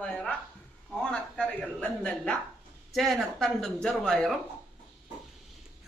വയറ ഓണക്കറികൾ എന്തെല്ലാം ചേനത്തണ്ടും ചെറുപയറും.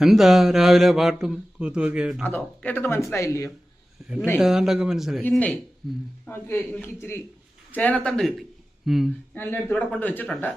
എന്താ രാവിലെ പാട്ടും കൂത്തുമൊക്കെ അതോ കേട്ടിട്ട് മനസ്സിലായില്ലയോ? മനസ്സിലായി. ഇന്നേ എനിക്ക് ഇച്ചിരി ചേനത്തണ്ട് കിട്ടി. ഞാൻ എല്ലാം എടുത്ത് ഇവിടെ കൊണ്ട് വെച്ചിട്ടുണ്ട്.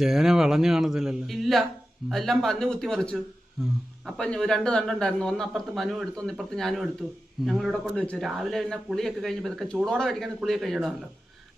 ചേന വളഞ്ഞു കാണത്തില്ലല്ലോ. ഇല്ല, അതെല്ലാം പന്നി കുത്തിമറിച്ചു. അപ്പൊ 2 തണ്ടുണ്ടായിരുന്നു. ഒന്നപ്പുറത്ത് മനു എടുത്തു, ഒന്നിപ്പുറത്ത് ഞാനും എടുത്തു. ഞങ്ങളിവിടെ കൊണ്ട് വെച്ചു. രാവിലെ പിന്നെ കുളിയൊക്കെ കഴിഞ്ഞപ്പോൾ ഇതൊക്കെ ചൂടോടെ കഴിക്കാൻ കുളിയൊക്കെ കഴിയണമല്ലോ.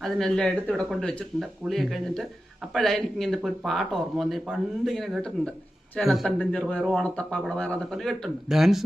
അതിനെല്ലാം എടുത്ത് ഇവിടെ കൊണ്ട് വെച്ചിട്ടുണ്ട്. കുളിയൊക്കെ കഴിഞ്ഞിട്ട് അപ്പോഴാണ് എനിക്ക് ഇങ്ങനെ ഇപ്പോൾ ഒരു പാട്ട് ഓർമ്മ വന്നേ. പണ്ട് ഇങ്ങനെ കേട്ടിട്ടുണ്ട്, ചേനത്തണ്ടും ചെറുപയറും ഓണത്തപ്പ അവിടെ വേറെ അതൊക്കെ കേട്ടിട്ടുണ്ട്. ഡാൻസ്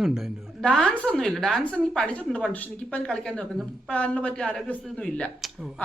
ഒന്നും ഇല്ല. ഡാൻസ് എനിക്ക് പഠിച്ചിട്ടുണ്ട് പണ്ട്. പക്ഷെ എനിക്കിപ്പം കളിക്കാൻ നോക്കുന്നു. ഇപ്പം അതിനെ പറ്റി ആരോഗ്യസ്ഥിതിയൊന്നും ഇല്ല.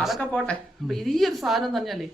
അതൊക്കെ പോട്ടെ. അപ്പൊ ഈ ഒരു സാധനം എന്ന് പറഞ്ഞാലേ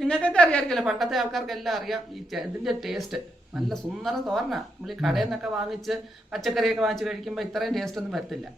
നിങ്ങൾക്കൊക്കെ അറിയാമായിരിക്കല്ലോ, പണ്ടത്തെ ആൾക്കാർക്കെല്ലാം അറിയാം ഈ ഇതിന്റെ ടേസ്റ്റ്. നല്ല സുന്ദര തോരന. നമ്മൾ ഈ കടയിൽ നിന്നൊക്കെ വാങ്ങിച്ച് പച്ചക്കറിയൊക്കെ വാങ്ങിച്ച് കഴിക്കുമ്പോൾ ഇത്രയും ടേസ്റ്റ് ഒന്നും വരത്തില്ല.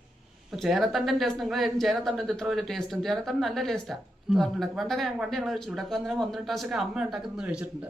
അപ്പൊ ചേനത്തണ്ടൻ ടേസ്റ്റ് നിങ്ങൾ ചേനത്തണ്ടിന്റെ ഇത്ര വലിയ ടേസ്റ്റും. ചേനത്തണ്ട് നല്ല ടേസ്റ്റാണ് തോരനുണ്ടാക്കും. പണ്ടൊക്കെ ഞങ്ങൾ കഴിച്ചു. ഇവിടെ വന്നേരം 1-2 പ്രാവശ്യമൊക്കെ അമ്മ ഉണ്ടാക്കുന്നത് കഴിച്ചിട്ടുണ്ട്.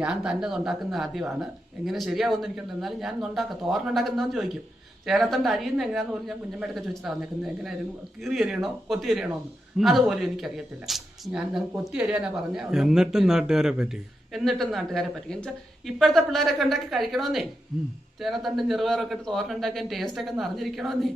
ഞാൻ തന്നെ ഉണ്ടാക്കുന്ന ആദ്യമാണ്. എങ്ങനെ ശരിയാവുമെന്ന് എനിക്കറിയില്ല. എന്നാലും ഞാൻ ഉണ്ടാക്കാം. തോരനുണ്ടാക്കുന്നതെന്ന് ചോദിക്കും. ചേനത്തണ്ട് അരിയുന്ന എങ്ങനെയാന്ന് പറഞ്ഞ് ഞാൻ കുഞ്ഞമ്മയുടെ ചോദിച്ചിട്ടാണ് വന്നേക്കുന്നത്. എങ്ങനെയായിരുന്നു, കീറി അരിയണോ കൊത്തി അരിയണോ എന്ന് അതുപോലും എനിക്കറിയത്തില്ല. ഞാൻ കൊത്തി അരിയാനാ പറഞ്ഞ. എന്നിട്ടും നാട്ടുകാരെ പറ്റി എന്നുവെച്ചാൽ ഇപ്പോഴത്തെ പിള്ളേരൊക്കെ ഉണ്ടാക്കി കഴിക്കണമെന്നേ. ചേനത്തണ്ടും ചെറുപയറൊക്കെ ഇട്ട് തോരനുണ്ടാക്കാൻ ടേസ്റ്റ് ഒക്കെ ഒന്ന് അറിഞ്ഞിരിക്കണമെന്നേ.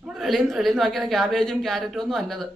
നമ്മുടെ വെളിയിൽ നോക്കിയാൽ ക്യാബേജും ക്യാരറ്റും ഒന്നും അല്ലത്.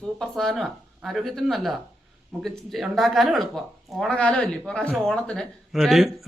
സൂപ്പർ സാധനമാണ്, ആരോഗ്യത്തിന് നല്ലതാണ്. നമുക്ക് ഉണ്ടാക്കാനും എളുപ്പമാണ്. ഓണക്കാലമല്ലേ, ഇപ്പൊ പ്രാവശ്യം ഓണത്തിന്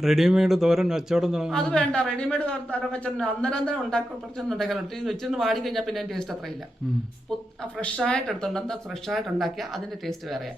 റെഡിമെയ്ഡ് തോരൻ കച്ചവടം അത് വേണ്ട. റെഡിമെയ്ഡ് തോരൻ കച്ചവടം അന്നേരം ഉണ്ടാക്കാറുണ്ട്. വെച്ചിട്ട് വാടി കഴിഞ്ഞാൽ പിന്നെ ടേസ്റ്റ് അത്രയില്ല. ഫ്രഷ് ആയിട്ട് എടുത്തോണ്ട് ഫ്രഷ് ആയിട്ട് ഉണ്ടാക്കിയാൽ അതിന്റെ ടേസ്റ്റ് വേറെയാ.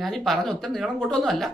ഞാനീ പറഞ്ഞ ഒത്തിരി നീളം കൂട്ടൊന്നും അല്ല,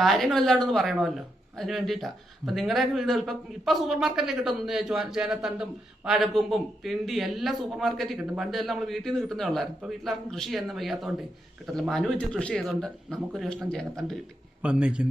കാര്യങ്ങളെല്ലാണ്ടെന്ന് പറയണമല്ലോ, അതിന് വേണ്ടിയിട്ടാണ്. അപ്പൊ നിങ്ങളുടെയൊക്കെ വീടുകൾ ഇപ്പൊ സൂപ്പർ മാർക്കറ്റിൽ കിട്ടുന്നു. ചേനത്തണ്ടും വാഴക്കൂമ്പും പിണ്ടി എല്ലാം സൂപ്പർ മാർക്കറ്റിൽ കിട്ടും. പണ്ട് എല്ലാം നമ്മൾ വീട്ടിൽ നിന്ന് കിട്ടുന്നേ ഉള്ളായിരുന്നു. ഇപ്പൊ വീട്ടിലാർക്കും കൃഷി ചെയ്യുന്ന വയ്യാത്തോണ്ടേ കിട്ടത്തില്ല. മനു വെച്ച് കൃഷി ചെയ്തോണ്ട് നമുക്കൊരു ഇഷ്ടം ചേനത്തണ്ട് കിട്ടി. പന്നിക്കും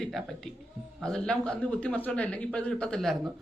തിന്നാൻ പറ്റി. അതെല്ലാം അന്ന് കുത്തിമറിച്ചോണ്ട്, അല്ലെങ്കിൽ ഇപ്പൊ ഇത് കിട്ടത്തില്ലായിരുന്നു.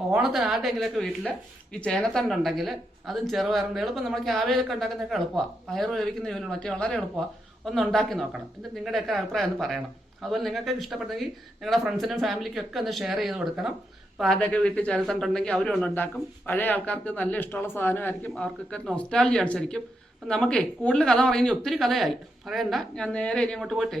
ഓണത്തിന് ആരുടെയെങ്കിലൊക്കെ വീട്ടില് ഈ ചേനത്തണ്ട് ഉണ്ടെങ്കിൽ അതും ചെറുപയറുണ്ട്. എളുപ്പം നമ്മൾ ക്യാബേജൊക്കെ ഉണ്ടാക്കുന്നതൊക്കെ എളുപ്പമാണ്. പയറ് വേവിക്കുന്ന ജോലി മറ്റേ വളരെ എളുപ്പമാണ്. ഒന്ന് ഉണ്ടാക്കി നോക്കണം. എന്നിട്ട് നിങ്ങളുടെയൊക്കെ അഭിപ്രായം ഒന്ന് പറയണം. അതുപോലെ നിങ്ങൾക്ക് ഇഷ്ടപ്പെട്ടെങ്കിൽ നിങ്ങളുടെ ഫ്രണ്ട്സിനും ഫാമിലിക്കും ഒക്കെ ഒന്ന് ഷെയർ ചെയ്ത് കൊടുക്കണം. അപ്പോൾ ആരുടെയൊക്കെ വീട്ടിൽ ചേനത്തണ്ടുണ്ടെങ്കിൽ അവരും ഉണ്ടാക്കും. പഴയ ആൾക്കാർക്ക് നല്ല ഇഷ്ടമുള്ള സാധനമായിരിക്കും. അവർക്കൊക്കെ നൊസ്റ്റാൾജി അടിച്ചിരിക്കും. അപ്പം നമുക്കേ കൂടുതൽ കഥ പറയുന്നത് ഒത്തിരി കഥയായി പറയണ്ട. ഞാൻ നേരെ ഇനി അങ്ങോട്ട് പോയിട്ടേ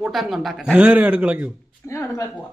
കൂട്ടാനൊന്നും ഉണ്ടാക്കട്ടെ. ഞാൻ അടുക്കളയിൽ പോവാം.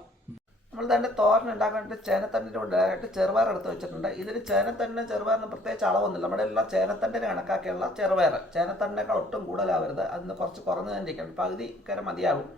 നമ്മൾ തന്നെ തോരൻ ഉണ്ടാക്കാനായിട്ട് ചേനത്തണ്ടിൻ്റെ ഉണ്ടായിട്ട് ചെറുപയർ എടുത്ത് വെച്ചിട്ടുണ്ട്. ഇതിന് ചേനത്തണ്ടിന് ചെറുപയറിന് പ്രത്യേകിച്ച് അളവൊന്നുമില്ല. നമ്മുടെ എല്ലാം ചേനത്തണ്ടിന് കണക്കാക്കിയുള്ള ചെറുപയർ. ചേനത്തണ്ടിനേക്കാൾ ഒട്ടും കൂടുതലാവരുത്. അതിന് കുറച്ച് കുറഞ്ഞ് തന്നെ ഇരിക്കണം. പകുതി കര മതിയാകും.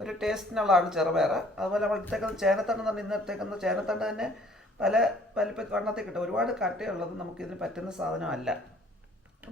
ഒരു ടേസ്റ്റിനുള്ളതാണ് ചെറുപയർ. അതുപോലെ നമ്മൾ ഇട്ടേക്കുന്ന ചേനത്തണ്ട് തന്നെ ഇന്നത്തേക്കുന്ന ചേനത്തണ്ട് തന്നെ പല വണ്ണത്തിൽ കിട്ടും. ഒരുപാട് കട്ടിയുള്ളത് നമുക്കിതിന് പറ്റുന്ന സാധനമല്ല.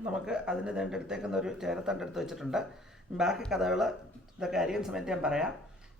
നമുക്ക് അതിന് വേണ്ടി എടുത്തേക്കുന്ന ഒരു ചേനത്തണ്ട് എടുത്ത് വെച്ചിട്ടുണ്ട്. ബാക്കി കഥകൾ ഇതൊക്കെ അരിയുന്ന സമയത്ത് ഞാൻ പറയാം.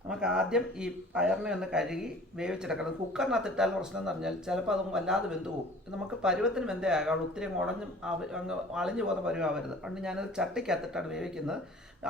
നമുക്ക് ആദ്യം ഈ പയറിനെ ഒന്ന് കഴുകി വേവിച്ചെടുക്കണം. കുക്കറിനകത്ത് ഇട്ടാൽ പ്രശ്നം എന്ന് പറഞ്ഞാൽ ചിലപ്പോൾ അതൊന്നും വല്ലാതെ വെന്ത് പോകും. നമുക്ക് പരുവത്തിന് വെന്തേ ആകാവുള്ളൂ. ഒത്തിരി ഉടഞ്ഞും അങ്ങ് അളിഞ്ഞു പോകുന്ന പരുവാവരുത്. അതുകൊണ്ട് ഞാനത് ചട്ടിക്കകത്തിട്ടാണ് വേവിക്കുന്നത്.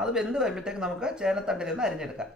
അത് വെന്ത് വരുമ്പോഴത്തേക്ക് നമുക്ക് ചേനത്തണ്ടിനെ ഒന്ന് അരിഞ്ഞെടുക്കാം.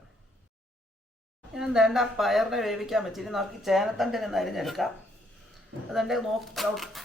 ഞാൻ വേണ്ട പയറിനെ വേവിക്കാൻ വെച്ചിട്ട് നമുക്ക് ചേനത്തണ്ടിനെ ഒന്ന് അരിഞ്ഞെടുക്കാം. അതെൻ്റെ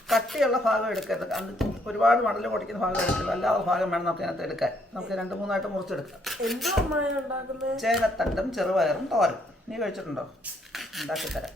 കട്ടിയുള്ള ഭാഗം എടുക്കരുത്. അത് ഒരുപാട് മടൽ പൊടിക്കുന്ന ഭാഗം എടുക്കില്ല. അല്ലാതെ ഭാഗം വേണം നമുക്ക് അതിനകത്ത് എടുക്കാൻ. നമുക്ക് 2-3 മുറിച്ചെടുക്കാം. ചേനത്തണ്ടും ചെറുപയറും തോരൻ. നീ കഴിച്ചിട്ടുണ്ടോ? ഉണ്ടാക്കിത്തരാം.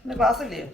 പിന്നെ ക്ലാസ് ഇല്ലയോ?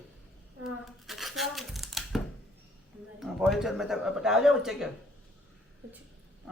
പോയി ചെല്ലുമ്പോഴത്തേക്ക് രാവിലെ ഉച്ചയ്ക്ക്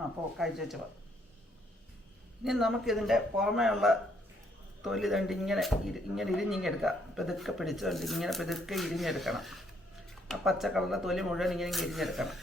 അപ്പോൾ കഴിച്ചു പോവാം. ഇനി നമുക്കിതിൻ്റെ പുറമേയുള്ള തൊലി തണ്ട് ഇങ്ങനെ ഇരിഞ്ഞെടുക്കാം. പെതുക്കെ പിടിച്ചുകൊണ്ട് ഇങ്ങനെ പെതുക്കെ ഇരിഞ്ഞെടുക്കണം. ആ പച്ച കളറിലെ തൊലി മുഴുവൻ ഇങ്ങനെ ഇരിഞ്ഞെടുക്കണം.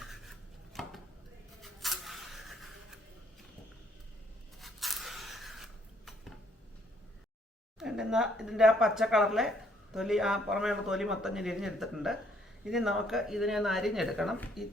എന്നാൽ ഇതിൻ്റെ ആ പച്ച കളറിലെ തൊലി, ആ പുറമേയുള്ള തൊലി മൊത്തം ഞാൻ ഇരിഞ്ഞെടുത്തിട്ടുണ്ട്. ഇനി നമുക്ക് ഇതിനെ ഒന്ന് അരിഞ്ഞെടുക്കണം. ഈ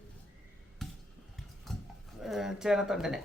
ചേനത്തണ്ടിനെ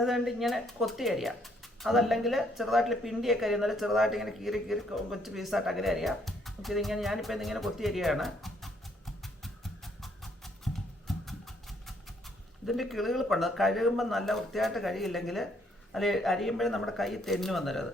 അതുകൊണ്ട് ഇങ്ങനെ കൊത്തി അരിയാം. അതല്ലെങ്കിൽ ചെറുതായിട്ട് പിണ്ടിയൊക്കെ അരിയുന്നത് ചെറുതായിട്ട് ഇങ്ങനെ കീറി കൊച്ചു പീസായിട്ട് അങ്ങനെ അരിയാം. ഇതിങ്ങനെ ഞാനിപ്പോൾ ഇതിങ്ങനെ കൊത്തി അരിയാണ്. ഇതിൻ്റെ കിളികൾ പണ്ട് കഴുകുമ്പോൾ നല്ല വൃത്തിയായിട്ട് കഴുകില്ലെങ്കിൽ അല്ലെങ്കിൽ അരിയുമ്പോഴേ നമ്മുടെ കൈ തെന്നു വന്നരുത്.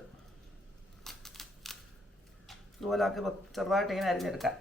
ഇതുപോലെ ആക്കി ചെറുതായിട്ട് ഇങ്ങനെ അരിഞ്ഞെടുക്കാം.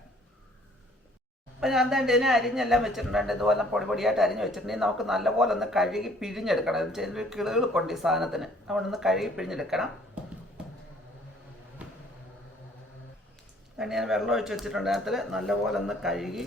അപ്പം ഞാൻ എന്താ ഇതിനെ അരിഞ്ഞെല്ലാം വെച്ചിട്ടുണ്ട്. ഇതുപോലെ പൊടിയായിട്ട് അരിഞ്ഞ് വെച്ചിട്ടുണ്ടെങ്കിൽ നമുക്ക് നല്ലപോലെ ഒന്ന് കഴുകി പിഴിഞ്ഞെടുക്കണം. ഇതിൽ കിളുകൾ കൊണ്ട് ഈ സാധനത്തിന് അതുകൊണ്ട് ഒന്ന് കഴുകി പിഴിഞ്ഞെടുക്കണം. ഞാൻ വെള്ളം ഒഴിച്ച് വെച്ചിട്ടുണ്ട്. അതിനകത്ത് നല്ലപോലെ ഒന്ന് കഴുകി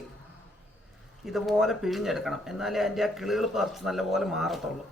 ഇതുപോലെ പിഴിഞ്ഞെടുക്കണം, എന്നാലേ അതിൻ്റെ ആ കിളികൾ കുറച്ച് നല്ലപോലെ മാറത്തുള്ളൂ.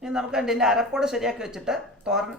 ഇനി നമുക്ക് അതിൻ്റെ അരപ്പോട് ശരിയാക്കി വെച്ചിട്ട് തോരൻ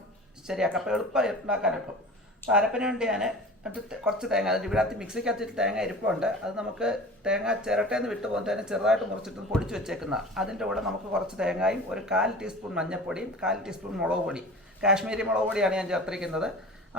ശരിയാക്കാം. അപ്പോൾ എളുപ്പം ഉണ്ടാക്കാൻ എളുപ്പം. അപ്പോൾ അരപ്പിന് വേണ്ടി ഞാൻ കുറച്ച് തേങ്ങ, അതിൻ്റെ ഇവിടെ മിക്സിക്കകത്തിട്ട് തേങ്ങ ഇരിപ്പുണ്ട്. അത് നമുക്ക് തേങ്ങ ചിരട്ടേന്ന് വിട്ട് പോകുന്നതിന് ചെറുതായിട്ട് മുറിച്ചിട്ട് പൊടിച്ച് വെച്ചേക്കുന്ന അതിൻ്റെ കൂടെ നമുക്ക് കുറച്ച് തേങ്ങയും ഒരു 1/4 ടീസ്പൂൺ മഞ്ഞൾപ്പൊടിയും 1/4 ടീസ്പൂൺ മുളക് പൊടി, കാശ്മീരി മുളക് പൊടിയാണ് ഞാൻ ചേർത്തിരിക്കുന്നത്.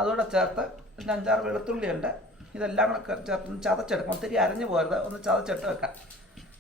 അതുകൂടെ ചേർത്ത് പിന്നെ 5-6 വെളുത്തുള്ളി ഉണ്ട്. ഇതെല്ലാം കൂടെ ചേർത്ത് ചതച്ചെടുക്കും. ഒത്തിരി അരഞ്ഞു പോകരുത്, ഒന്ന് ചതച്ചെടുത്ത് വെക്കാം.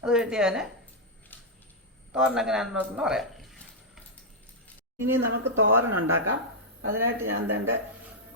അത് കഴിഞ്ഞ് ഞാൻ തോരൻ എങ്ങനെയാണെന്ന് പറയാം. ഇനി നമുക്ക് തോരൻ ഉണ്ടാക്കാം. അതിനായിട്ട് ഞാൻ തന്നെ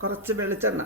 കുറച്ച് വെളിച്ചെണ്ണ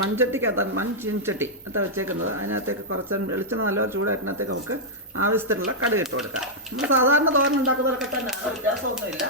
മൺചട്ടിക്കകത്താണ്, ചീനച്ചട്ടി അകത്ത് വെച്ചേക്കുന്നത്. അതിനകത്തേക്ക് കുറച്ച് വെളിച്ചെണ്ണ നല്ലപോലെ ചൂടായിട്ടിനകത്തേക്ക് നമുക്ക് ആവശ്യത്തിനുള്ള കടുക് ഇട്ട് കൊടുക്കാം. നമ്മൾ സാധാരണ തോരൻ ഉണ്ടാക്കുന്നതൊക്കെ തന്നെ, വ്യത്യാസമൊന്നുമില്ല.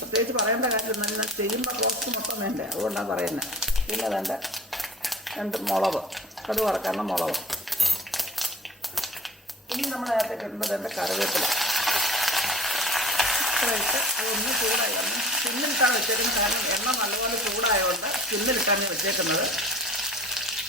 പ്രത്യേകിച്ച് പറയേണ്ട കാര്യം ഞാൻ ചെയ്യുന്ന പ്രോസസ് മൊത്തം വേണ്ടേ, അതുകൊണ്ടാണ് പറയുന്നത്. പിന്നെ വേണ്ട 2 മുളക്, കടുക് വറക്കാനുള്ള മുളക്. ഇനി നമ്മൾ അതിനകത്തേക്ക് ഇടുന്നത് എൻ്റെ കറിവേപ്പില ഇട്ട് അതൊന്ന് ചൂടായി വന്നു ചിന്നിലിട്ടാണ് വെച്ചേക്കുന്നത്. കാരണം എണ്ണ നല്ലപോലെ ചൂടായതുകൊണ്ട് ചിന്നിലിട്ടാണ് വെച്ചേക്കുന്നത്.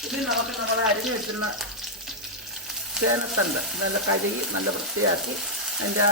ഇനി നമുക്ക് നമ്മൾ അരിഞ്ഞ് വെച്ചിരുന്ന ചേനത്തണ്ട് നല്ല കഴുകി നല്ല വൃത്തിയാക്കി അതിൻ്റെ ആ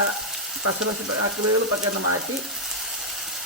പശുപശു ആ കിളികളിപ്പൊക്കെ ഒന്ന് മാറ്റി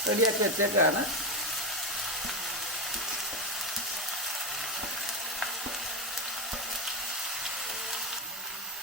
റെഡിയാക്കി വെച്ചേക്കാണ്.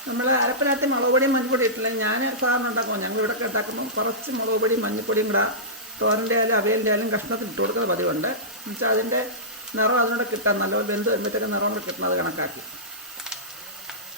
നമ്മൾ അരപ്പിനകത്ത് മുളക് പൊടിയും മഞ്ഞൾപ്പൊടി ഇട്ടില്ല. ഞാൻ സാധാരണ ഉണ്ടാക്കുമ്പോൾ ഞങ്ങൾ ഇവിടെ ഉണ്ടാക്കുമ്പോൾ കുറച്ച് മുളക് പൊടിയും മഞ്ഞൾപ്പൊടിയും കൂടെ തോരൻ്റെ ആയാലും അവയലിൻ്റെ ആയാലും കഷ്ണത്തിൽ ഇട്ട് കൊടുക്കുന്ന പതിവുണ്ട്. എന്നുവെച്ചാൽ അതിൻ്റെ നിറം അതിനോട് കിട്ടാൻ നല്ലപോലെ വെന്ത് വരുമ്പോഴത്തേക്ക് നിറം കൂടെ കിട്ടുന്നത് കണക്കാക്കി.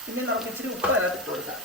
ഇനി നമുക്ക് ഇച്ചിരി ഉപ്പ് അതിനകത്ത് ഇട്ട് കൊടുക്കാം.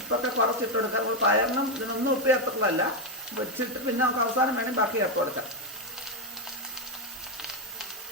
ഉപ്പൊക്കെ കുറച്ചിട്ട് കൊടുക്കാം. നമ്മൾ പയറിനും ഇതിനൊന്നും ഉപ്പ് ചേർത്തിട്ടുള്ളതല്ല, വെച്ചിട്ട് പിന്നെ നമുക്ക് അവസാനം വേണമെങ്കിൽ ബാക്കി ചേർത്ത് കൊടുക്കാം.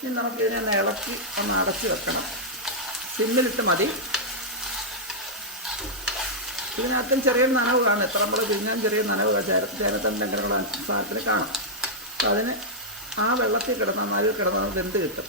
ഇനി നമുക്കിതിനെ ഇളക്കി ഒന്ന് അടച്ച് വെക്കണം. സിമ്മിലിട്ട് മതി. ഇതിനകത്തും ചെറിയൊരു നനവ് കാണും. എത്ര നമ്മൾ പിഴിഞ്ഞാൽ ചെറിയ നനവ് ചേനത്തണ്ടെങ്കിലുള്ള സാധനത്തിന് കാണും. അപ്പോൾ അതിന് ആ വെള്ളത്തിൽ കിടന്ന നനവിൽ കിടന്ന വെന്ത് കിട്ടും.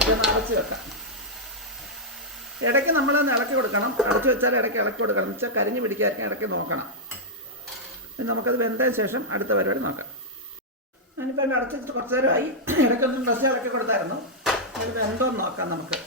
ഇതൊന്ന് അടച്ച് വെക്കാം. ഇടയ്ക്ക് നമ്മളൊന്ന് ഇളക്കി കൊടുക്കണം. അടച്ചു വെച്ചാൽ ഇടയ്ക്ക് ഇളക്കി കൊടുക്കണം. എന്ന് വെച്ചാൽ കരിഞ്ഞ് പിടിക്കാതിരിക്കാൻ ഇടയ്ക്ക് നോക്കണം. പിന്നെ നമുക്കത് വെന്തതിന് ശേഷം അടുത്ത പരിപാടി നോക്കാം. ഞാനിപ്പോൾ അടച്ച് വെച്ചിട്ട് കുറച്ച് നേരമായി. ഇടയ്ക്കൊന്നും ഡ്രസ്സ് ഇളക്കി കൊടുത്തായിരുന്നു. ഇത് വെന്തോന്ന് നോക്കാം നമുക്ക്.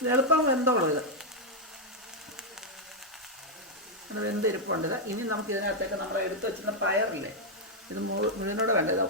ഇത് എളുപ്പം വെന്തോളൂ. ഇത് വെന്തിരിപ്പുണ്ട്. ഇത് ഇനി നമുക്ക് ഇതിനകത്തേക്ക് നമ്മൾ എടുത്ത് വെച്ചിരുന്ന പയറില്ലേ, ഇത് മുഴുവനോടെ വേണ്ട. ഇത്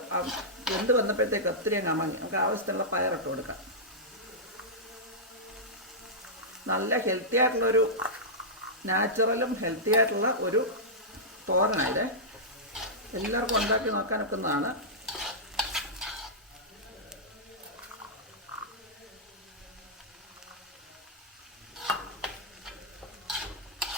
വെന്ത് വന്നപ്പോഴത്തേക്ക് ഒത്തിരി അങ്ങ് അമങ്ങി. നമുക്ക് ആവശ്യത്തിനുള്ള പയറിട്ട് കൊടുക്കാം. നല്ല ഹെൽത്തി ആയിട്ടുള്ളൊരു നാച്ചുറലും ഹെൽത്തി ആയിട്ടുള്ള ഒരു തോരനായത്. എല്ലാവർക്കും ഉണ്ടാക്കി നോക്കാനൊക്കുന്നതാണ്.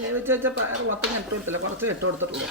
വേവിച്ച് വെച്ച പയർ മൊത്തം ഇട്ട് കൊടുത്തില്ല, കുറച്ച് ഇട്ട് കൊടുത്തിട്ടുള്ളൂ.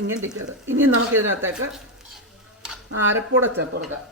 ഇങ്ങനെ ഇരിക്കുന്നത്. ഇനി നമുക്ക് ഇതിനകത്തേക്ക് അരപ്പൂടെ ചേർത്ത് കൊടുക്കാം.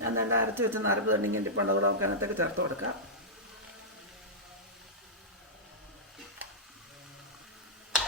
ഞാൻ തന്നെ അരച്ച് വെച്ച അരപ്പ് തണ്ടിങ്ങനെ ഇരിപ്പുണ്ട്. കൂടെ നമുക്ക് അതിനകത്തേക്ക് ചേർത്ത് കൊടുക്കാം.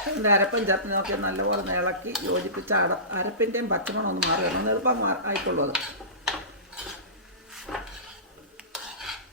അതിൻ്റെ അരപ്പും ചേർത്ത് നോക്കി നല്ലപോലെ ഇളക്കി യോജിപ്പിച്ച് അരപ്പിൻ്റെയും പച്ചമണം ഒന്ന് മാറി വരണം. എളുപ്പം ആയിക്കൊള്ളൂ അത്.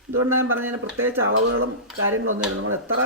ഇതുകൊണ്ട് ഞാൻ പറഞ്ഞതിന് പ്രത്യേകിച്ച് അളവുകളും കാര്യങ്ങളൊന്നുമില്ല. നമ്മൾ എത്ര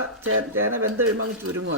ചേന വെന്ത് കഴിയുമ്പോൾ അങ്ങ് ചുരുങ്ങും.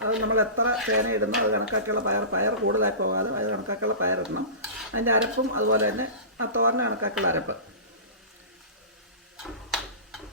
അത് നമ്മൾ എത്ര ചേന ഇടുന്നോ അത് കണക്കാക്കിയുള്ള പയർ കൂടുതലായി പോകാതെ അത് കണക്കാക്കിയുള്ള പയറിടണം. അതിൻ്റെ അരപ്പും അതുപോലെ തന്നെ ആ തോരന് കണക്കാക്കിയുള്ള അരപ്പ്.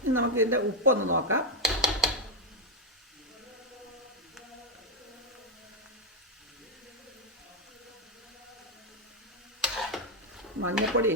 ഇനി നമുക്ക് ഇതിൻ്റെ ഉപ്പൊന്ന് നോക്കാം. മഞ്ഞൾപ്പൊടി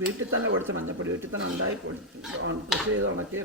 വീട്ടിൽ തന്നെ പൊടിച്ച മഞ്ഞൾപ്പൊടി, വീട്ടിൽ തന്നെ ഉണ്ടായി കൃഷി ചെയ്ത് ഉണക്കി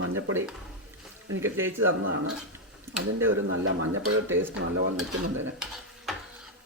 മഞ്ഞൾപ്പൊടി എനിക്ക് തേച്ച് തന്നതാണ്. അതിൻ്റെ ഒരു നല്ല മഞ്ഞൾപ്പൊടി ടേസ്റ്റ് നല്ലപോലെ നിൽക്കുന്നുണ്ട്.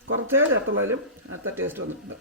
കുറച്ചേ ചേർത്തുള്ളതിലും അത്ര ടേസ്റ്റ് വന്നിട്ടുണ്ട്.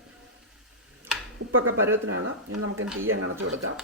ഉപ്പൊക്കെ പരുവത്തിനാണ്. ഇനി നമുക്ക് തീ അങ്ങ് അണച്ചു കൊടുക്കാം.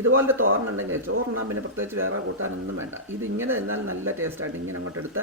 ഇതുപോലത്തെ തോരനുണ്ടെങ്കിൽ ചോറുണ്ണാൻ പിന്നെ പ്രത്യേകിച്ച് വേറെ കൂട്ടാനൊന്നും വേണ്ട. ഇതിങ്ങനെ തിന്നാൽ നല്ല ടേസ്റ്റായിട്ട് ഇങ്ങനെ അങ്ങോട്ട് എടുത്ത്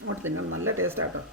അങ്ങോട്ട് തിന്നണം. നല്ല ടേസ്റ്റാട്ടോ.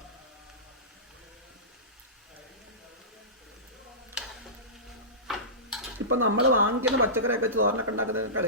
ഇപ്പം നമ്മൾ വാങ്ങിക്കുന്ന പച്ചക്കറിയൊക്കെ വെച്ച് തോരനൊക്കെ ഉണ്ടാക്കുന്നതിനേക്കാൾ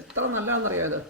എത്ര നല്ലതാണെന്നറിയാം. ഇത്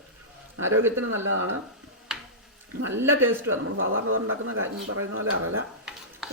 ആരോഗ്യത്തിന് നല്ലതാണ്, നല്ല ടേസ്റ്റുമാണ്. നമ്മൾ സാധാരണ തോരൻ ഉണ്ടാക്കുന്ന കാര്യം പറയുന്ന പോലെ അറിയില്ല.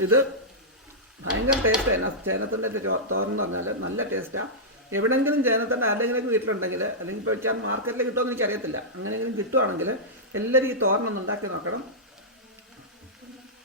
ഇത് ഭയങ്കര ടേസ്റ്റാണ് ചേനത്തിൻ്റെ തോരൻ എന്ന് പറഞ്ഞാൽ നല്ല ടേസ്റ്റാണ്. എവിടെയെങ്കിലും ചേനത്തിൻ്റെ ആരുടെയെങ്കിലും വീട്ടിലുണ്ടെങ്കിൽ അല്ലെങ്കിൽ ഇപ്പോൾ വെച്ചാൽ മാർക്കറ്റിൽ കിട്ടുമെന്ന് എനിക്കറിയത്തില്ല, അങ്ങനെയെങ്കിലും കിട്ടുവാണെങ്കിൽ എല്ലാവരും ഈ തോരനൊന്ന് ഉണ്ടാക്കി നോക്കണം.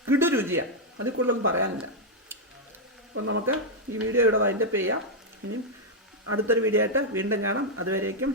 കിടു രുചിയാണ്, അതിൽ കൂടുതലൊന്നും പറയാനില്ല. അപ്പം നമുക്ക് ഈ വീഡിയോ ഇവിടെ വൈൻഡപ്പ് ചെയ്യാം. ഇനി അടുത്തൊരു വീഡിയോ ആയിട്ട് വീണ്ടും കാണാം. അതുവരേക്കും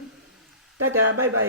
ടാറ്റാ, ബൈ ബൈ.